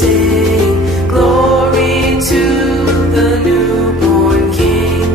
sing glory to the newborn King.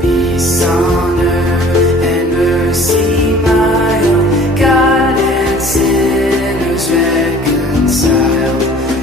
Peace on earth and mercy mild, God and sinners reconciled.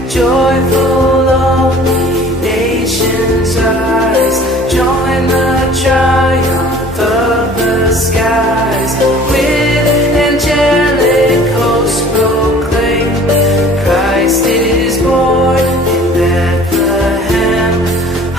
Joyful all ye nations rise, join the triumph of the skies. With angelic hosts proclaim, Christ is born in Bethlehem.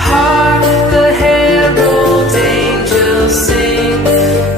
Hark the herald angels sing,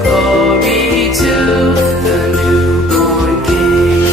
glory to the newborn King.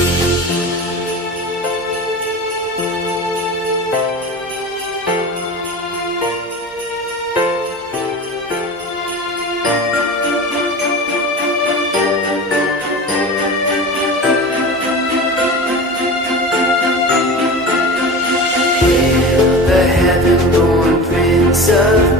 Hail the heaven-born Prince of